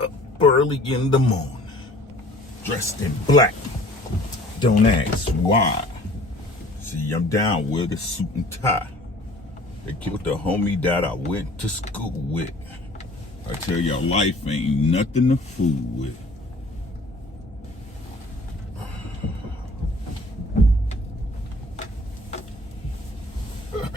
Up early in the morning, dressed in black. Don't ask why. See, I'm down with a suit and tie. They killed the homie that I went to school with. I tell y'all, life ain't nothing to fool with.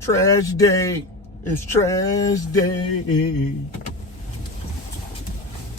Trash day, it's trash day.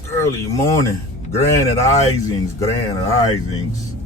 Early morning, grand risings, grand arrivals.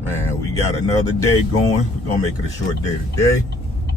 Man, we got another day going. We're gonna make it a short day today.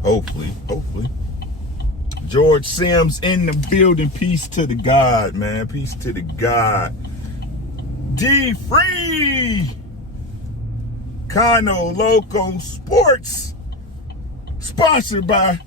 Hopefully. George Sims in the building. Peace to the God, man. Peace to the God. D Free. Kano Loco Sports. Sponsored by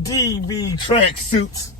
DV Tracksuits.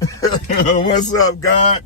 What's up, God?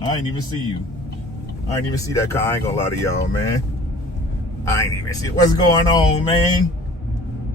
I ain't even see you. I ain't even see that car. I ain't gonna lie to y'all, man. I ain't even see it. What's going on, man?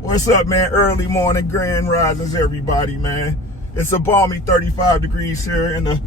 What's up, man? Early morning grand risings, everybody, man. It's a balmy 35 degrees here in the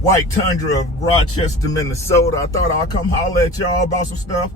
white tundra of Rochester, Minnesota. I thought I'd come holler at y'all about some stuff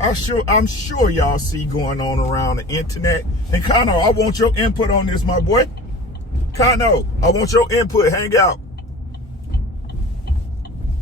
I'm sure y'all see going on around the internet. And Kano, I want your input on this, my boy. Kano, I want your input. Hang out.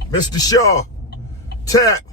Mr. Shaw, Tap,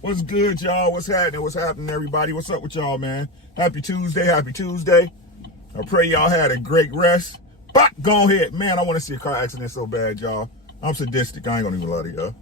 what's good, y'all? What's happening, everybody? What's up with y'all, man? Happy Tuesday. I pray y'all had a great rest. But go ahead. Man, I want to see a car accident so bad, y'all. I'm sadistic. I ain't gonna even lie to y'all.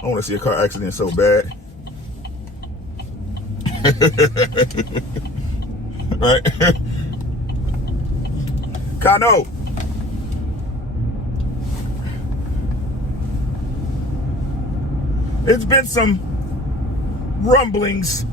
I want to see a car accident so bad. Right? Kano. It's been some rumblings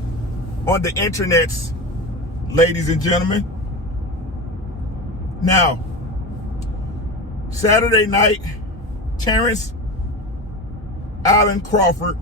on the internets, ladies and gentlemen. Now, Saturday night, Terrence Allen Crawford,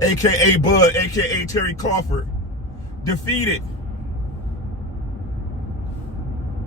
aka Bud, aka Terry Crawford, defeated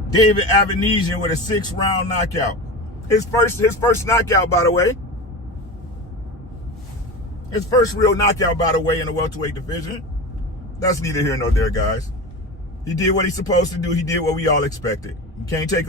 David Avanesian with a 6-round knockout. His first knockout, by the way. His first real knockout, by the way, in the welterweight division. That's neither here nor there, guys. He did what he's supposed to do. He did what we all expected. We can't take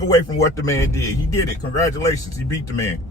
away from what the man did. He did it. Congratulations. He beat the man.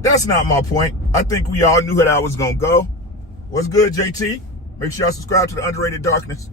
That's not my point. I think we all knew how that was going to go. What's good, JT? Make sure y'all subscribe to the Underrated Darkness.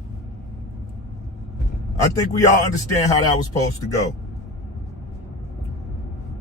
I think we all understand how that was supposed to go.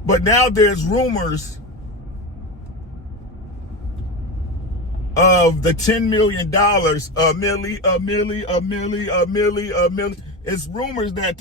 But now there's rumors of the $10 million, a milli. It's rumors that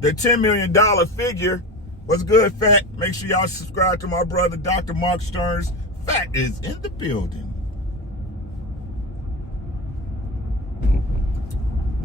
the $10 million figure was good, Fat. Make sure y'all subscribe to my brother, Dr. Mark Stearns. Fat is in the building.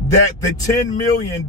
That the $10 million,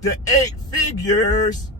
the 8 figures,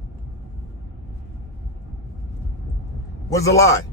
was a lie.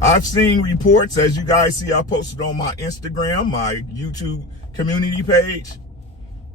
I've seen reports, as you guys see, I posted on my Instagram, my YouTube community page,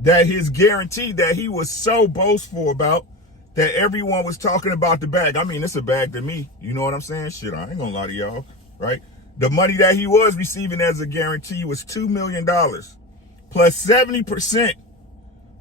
that his guarantee that he was so boastful about that everyone was talking about the bag. I mean, it's a bag to me. You know what I'm saying? Shit, I ain't gonna lie to y'all, right? The money that he was receiving as a guarantee was $2 million plus 70%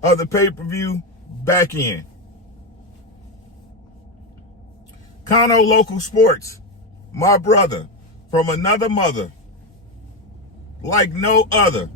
of the pay-per-view back end. Kano Local Sports, my brother from another mother, like no other.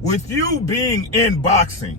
With you being in boxing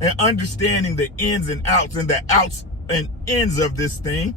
and understanding the ins and outs and the outs and ends of this thing,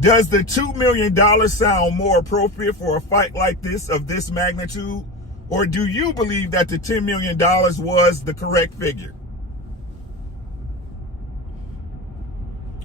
does the $2 million sound more appropriate for a fight like this, of this magnitude? Or do you believe that the $10 million was the correct figure?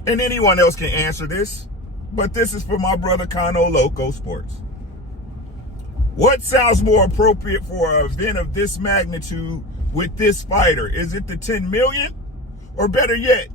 And anyone else can answer this, but this is for my brother Kano Loco Sports. What sounds more appropriate for an event of this magnitude with this fighter? Is it the 10 million? Or better yet,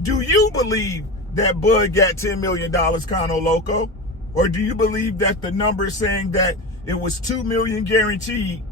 do you believe that Bud got $10 million, Cano Loco? Or do you believe that the number saying that it was $2 million guaranteed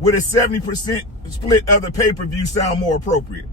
with a 70% split of the pay-per-view sound more appropriate?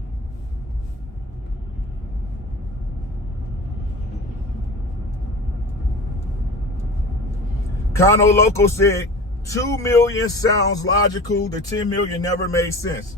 Cano Loco said 2 million sounds logical. The 10 million never made sense.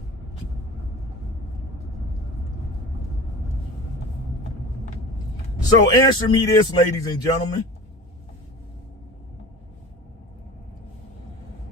So answer me this, ladies and gentlemen.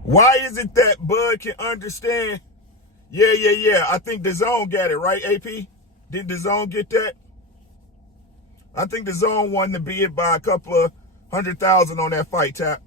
Why is it that Bud can understand? Yeah. I think the Zone got it, right, AP? Did the Zone get that? I think the Zone won the bid by a couple of 100,000 on that fight, Tap.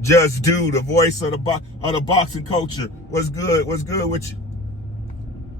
Just Do, the voice of the boxing culture. What's good with you?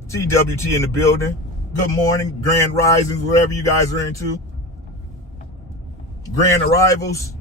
TWT in the building. Good morning. Grand risings, whatever you guys are into. Grand arrivals.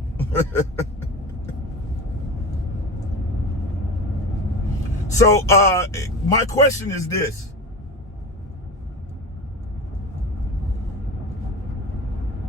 So, my question is this.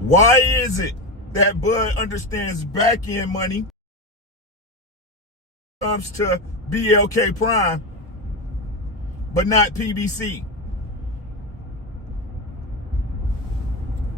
Why is it that Bud understands back-end money comes to BLK Prime, but not PBC?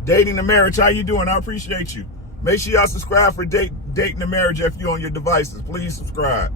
Dating the Marriage, how you doing? I appreciate you. Make sure y'all subscribe for Dating the Marriage if you're on your devices. Please subscribe.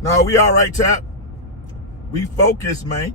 No, we all right, Tap. We focus, man.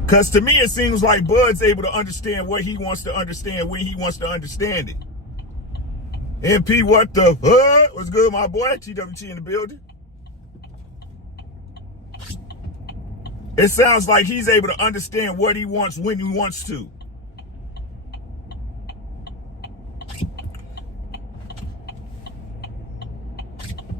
Because to me, it seems like Bud's able to understand what he wants to understand when he wants to understand it. MP, what the fuck? What's good, my boy? TWT in the building. It sounds like he's able to understand what he wants when he wants to.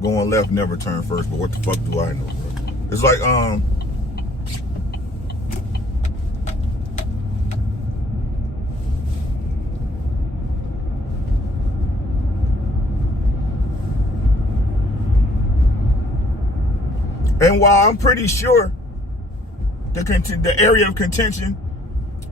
Going left, never turn first, but what the fuck do I know, bro? It's like, and while I'm pretty sure the area of contention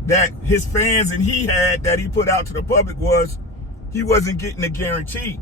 that his fans and he had that he put out to the public was he wasn't getting a guarantee.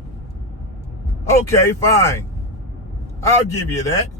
Okay, fine. I'll give you that.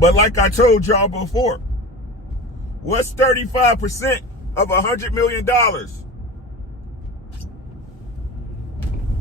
But like I told y'all before, what's 35% of $100 million?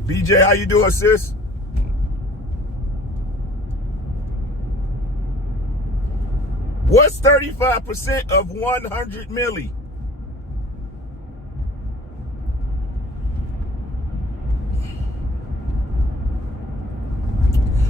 BJ, how you doing, sis? What's 35% of 100 milli?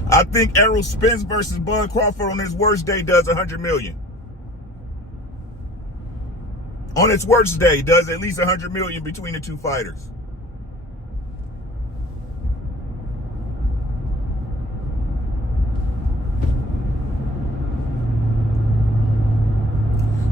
I think Errol Spence versus Bud Crawford on his worst day does 100 million. On its worst day, does at least 100 million between the two fighters.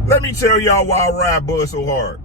Let me tell y'all why I ride Bud so hard.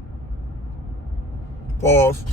Pause.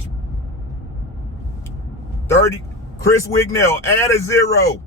30. Chris Wignell, add a 0.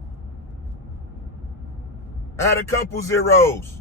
Add a couple zeros.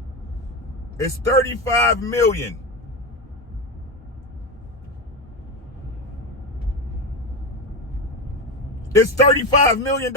It's 35 million. It's $35 million.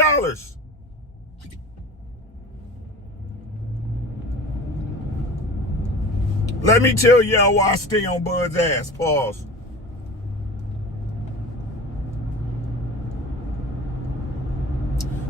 Let me tell y'all why I stay on Bud's ass. Pause.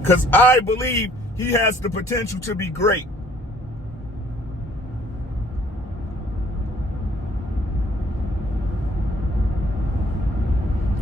Because I believe he has the potential to be great.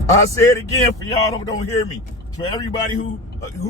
I'll say it again for y'all don't hear me. For everybody who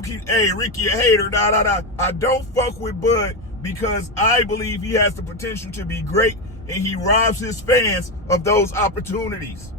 keeps, hey, Ricky a hater, I don't fuck with Bud because I believe he has the potential to be great and he robs his fans of those opportunities.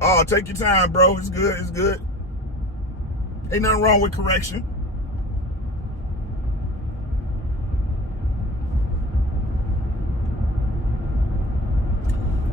Oh, take your time, bro. It's good. It's good. Ain't nothing wrong with correction.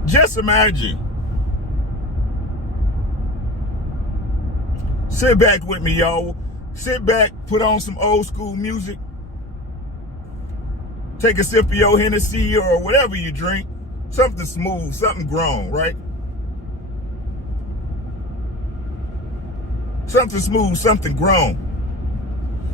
Just imagine. Sit back with me, y'all. Sit back, put on some old school music. Take a sip of your Hennessy or whatever you drink. Something smooth, something grown, right? Something smooth, something grown.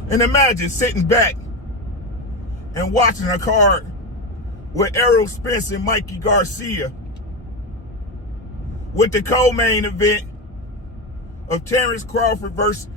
And imagine sitting back and watching a card with Errol Spence and Mikey Garcia with the co-main event of Terrence Crawford versus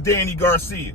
Danny Garcia.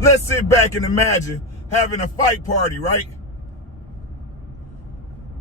Let's sit back and imagine having a fight party, right?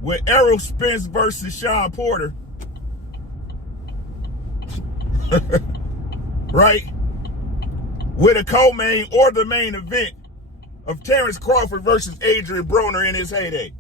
With Errol Spence versus Sean Porter. Right? With a co-main or the main event of Terrence Crawford versus Adrian Broner in his heyday.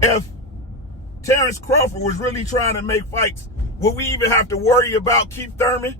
If Terrence Crawford was really trying to make fights, would we even have to worry about Keith Thurman?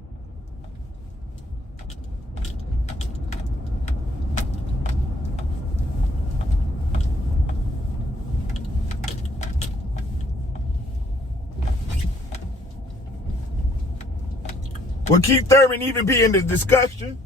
Would Keith Thurman even be in the discussion?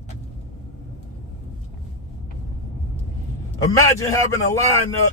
Imagine having a lineup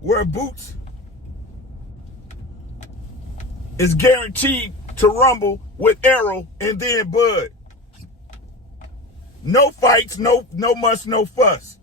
where Boots is guaranteed to rumble with Errol and then Bud. No fights, no muss, no fuss.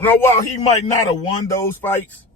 Now, while he might not have won those fights,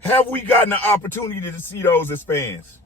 have we gotten the opportunity to see those as fans?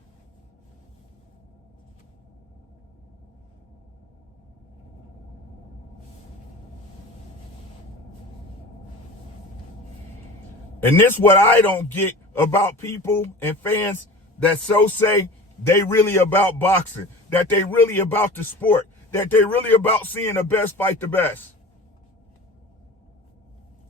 And this what I don't get about people and fans that so say they really about boxing, that they really about the sport, that they really about seeing the best fight the best.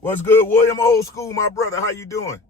What's good, William? Old school, my brother. How you doing?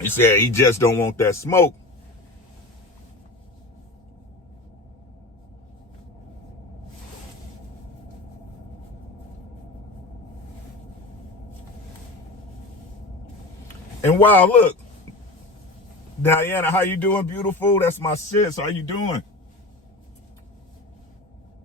He said he just don't want that smoke. And wow, look, Diana, how you doing, beautiful? That's my sis. How you doing?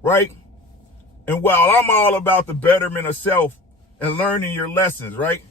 Right? And while I'm all about the betterment of self and learning your lessons, right?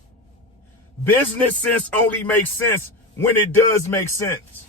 Business sense only makes sense when it does make sense.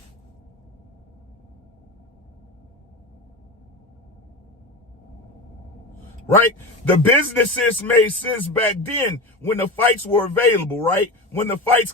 Right? The business sense made sense back then when the fights were available, right? When the fights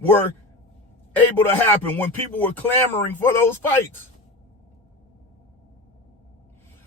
were able to happen, when people were clamoring for those fights.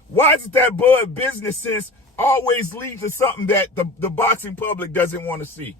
Why is it that Bud business sense always leads to something that the boxing public doesn't want to see?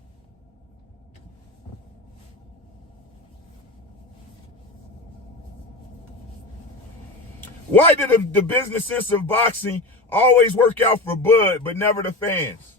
Why did the business sense of boxing always work out for Bud, but never the fans?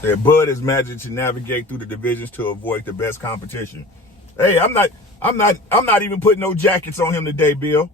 That Bud is managing to navigate through the divisions to avoid the best competition. Hey, I'm not even putting no jackets on him today, Bill.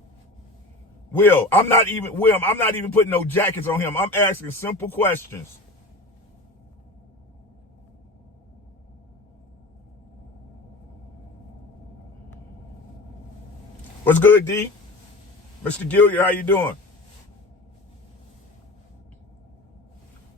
I'm not even putting no jackets on him. I'm asking simple questions. What's good, D? Mr. Gilliard, how you doing?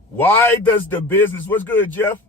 Why does the business, what's good, Jeff?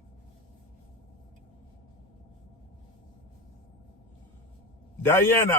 Diana,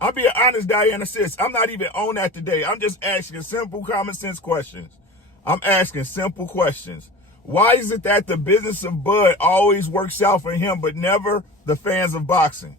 I'll be honest, Diana, sis, I'm not even on that today. I'm just asking simple common sense questions. I'm asking simple questions. Why is it that the business of Bud always works out for him, but never the fans of boxing?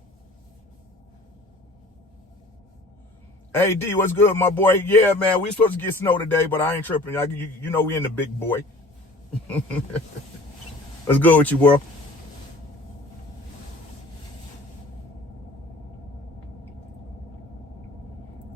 Hey, D, what's good, my boy? Yeah, man, we supposed to get snow today, but I ain't tripping. You know we in the big boy. What's good with you, bro?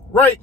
Right.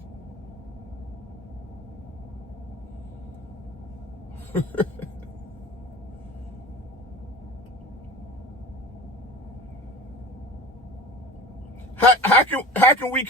How can we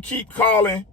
keep calling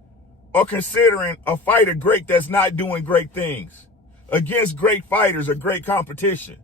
or considering a fighter great that's not doing great things against great fighters or great competition?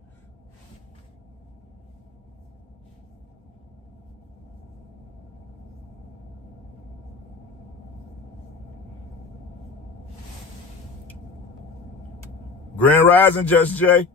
Grand Rising, Just Jay.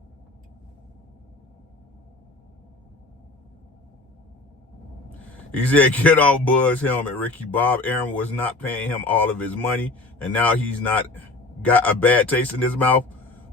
He said, get off Bud's helmet, Ricky. Bob Aaron was not paying him all of his money, and now he's not got a bad taste in his mouth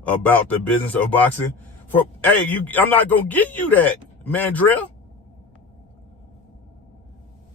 about the business of boxing. I'm not going to give you that, Mandrell.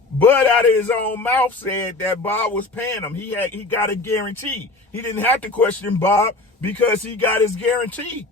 Bud out of his own mouth said that Bob was paying him. He got a guarantee. He didn't have to question Bob because he got his guarantee.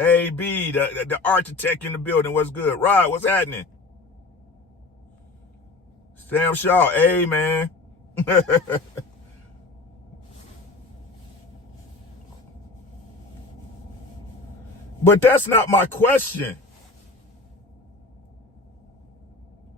AB, the architect in the building, what's good? Rod, what's happening? Sam Shaw, hey, man. But that's not my question.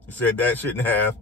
He said that shouldn't have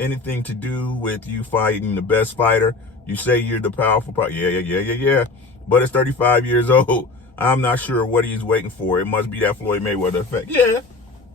anything to do with you fighting the best fighter. You say you're the powerful part. Yeah. But it's 35 years old. I'm not sure what he's waiting for. It must be that Floyd Mayweather effect.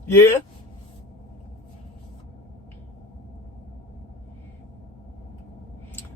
Yeah.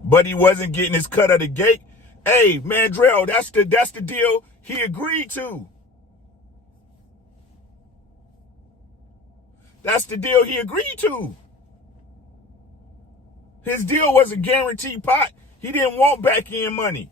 But he wasn't getting his cut of the gate. Hey, Mandrell, that's the deal he agreed to. That's the deal he agreed to. His deal was a guaranteed pot. He didn't want back end money.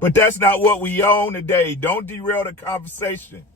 But that's not what we own today. Don't derail the conversation.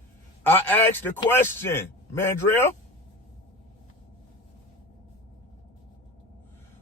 I asked a question, Mandrell.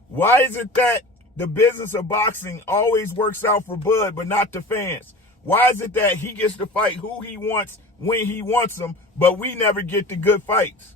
Why is it that the business of boxing always works out for Bud, but not the fans? Why is it that he gets to fight who he wants when he wants them, but we never get the good fights?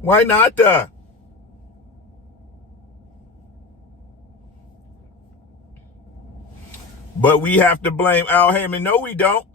Why not? But we have to blame Al Heyman. No, we don't.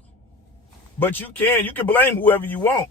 But you can. You can blame whoever you want.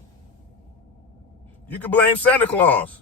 You can blame Santa Claus.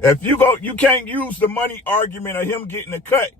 If you can't use the money argument of him getting a cut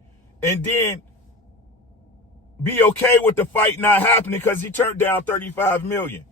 and then be okay with the fight not happening because he turned down $35 million.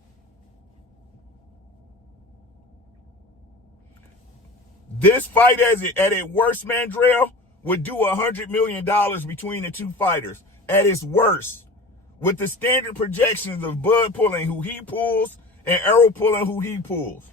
This fight at its worst, Mandrell, would do $100 million between the two fighters at its worst. With the standard projections of Bud pulling who he pulls and Errol pulling who he pulls.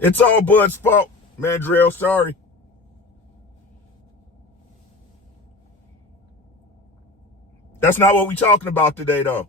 It's all Bud's fault. Mandrell, sorry. That's not what we're talking about today, though.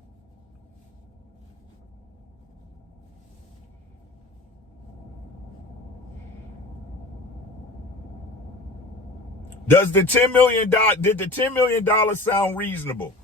Did the $10 million sound reasonable?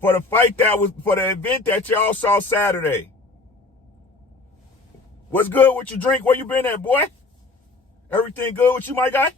For the fight for the event that y'all saw Saturday. What's good with your drink? Where you been at, boy? Everything good with you, my guy?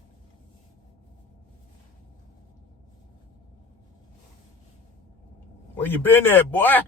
Where you been at, boy?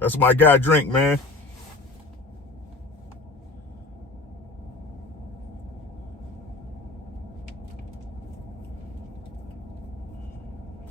That's my guy drink, man.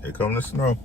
Here come the snow.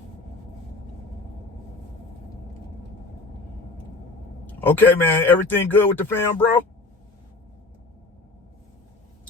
Okay, man. Everything good with the fam, bro?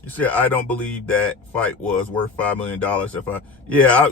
You said, I don't believe that fight was worth $5 million. Yeah.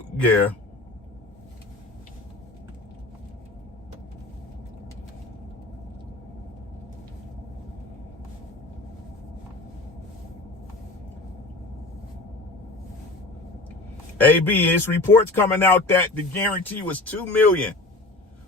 AB, it's reports coming out that the guarantee was $2 million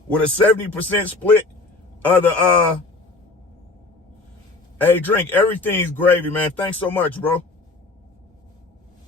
with a 70% split of the Hey, drink, everything's gravy, man. Thanks so much, bro.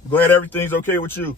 Glad everything's okay with you.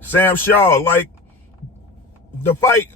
Sam Shaw, like the fight.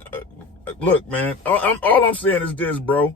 Look, man, all I'm saying is this, bro.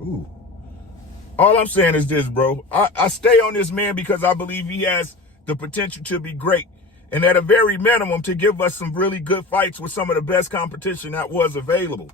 Ooh. All I'm saying is this, bro. I stay on this man because I believe he has the potential to be great. And at a very minimum, to give us some really good fights with some of the best competition that was available.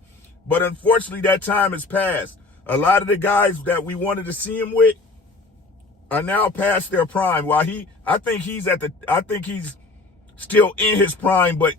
But unfortunately, that time has passed. A lot of the guys that we wanted to see him with are now past their prime. While I think he's still in his prime, but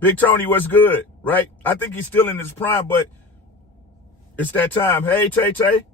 Big Tony was good, right? I think he's still in his prime, but it's that time. Hey, Tay.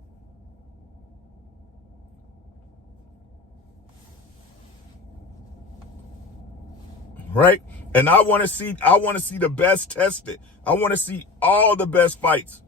Right? And I want to see the best tested. I want to see all the best fights.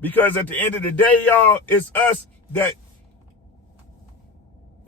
Because at the end of the day, y'all, it's us that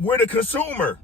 we're the consumer.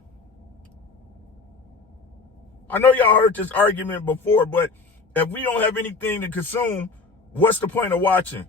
I know y'all heard this argument before, but if we don't have anything to consume, what's the point of watching?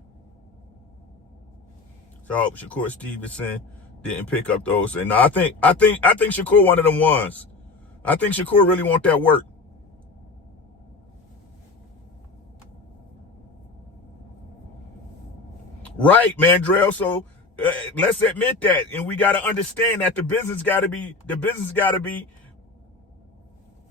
So Shakur Stevenson didn't pick up those. And I think Shakur one of them ones. I think Shakur really want that work. Right, Mandrell. So let's admit that, and we got to understand that the business got to be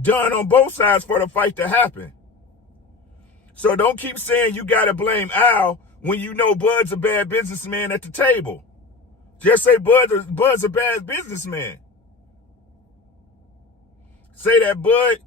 done on both sides for the fight to happen. So don't keep saying you got to blame Al when you know Bud's a bad businessman at the table. Just say Bud's a bad businessman. Say that Bud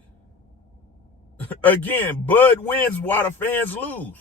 wins while the fans lose.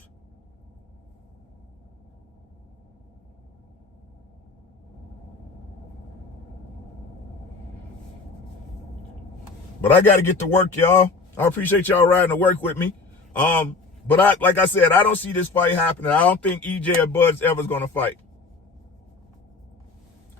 But I got to get to work, y'all. I appreciate y'all riding to work with me. But like I said, I don't see this fight happening. I don't think EJ or Bud's ever going to fight.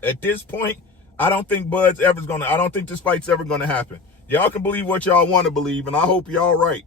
At this point, I don't think I don't think this fight's ever going to happen. Y'all can believe what y'all want to believe, and I hope y'all right.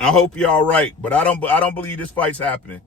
I hope y'all right, but I don't believe this fight's happening.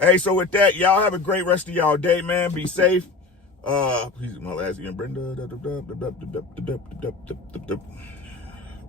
Hey, so with that, y'all have a great rest of y'all day, man. Be safe. Please, my last again, Brenda.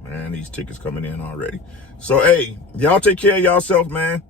Man, these tickets coming in already. So, hey, y'all take care of yourself, man.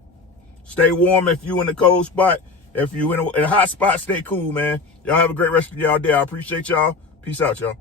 Stay warm if you in the cold spot. If you in a hot spot, stay cool, man. Y'all have a great rest of y'all day. I appreciate y'all. Peace out, y'all.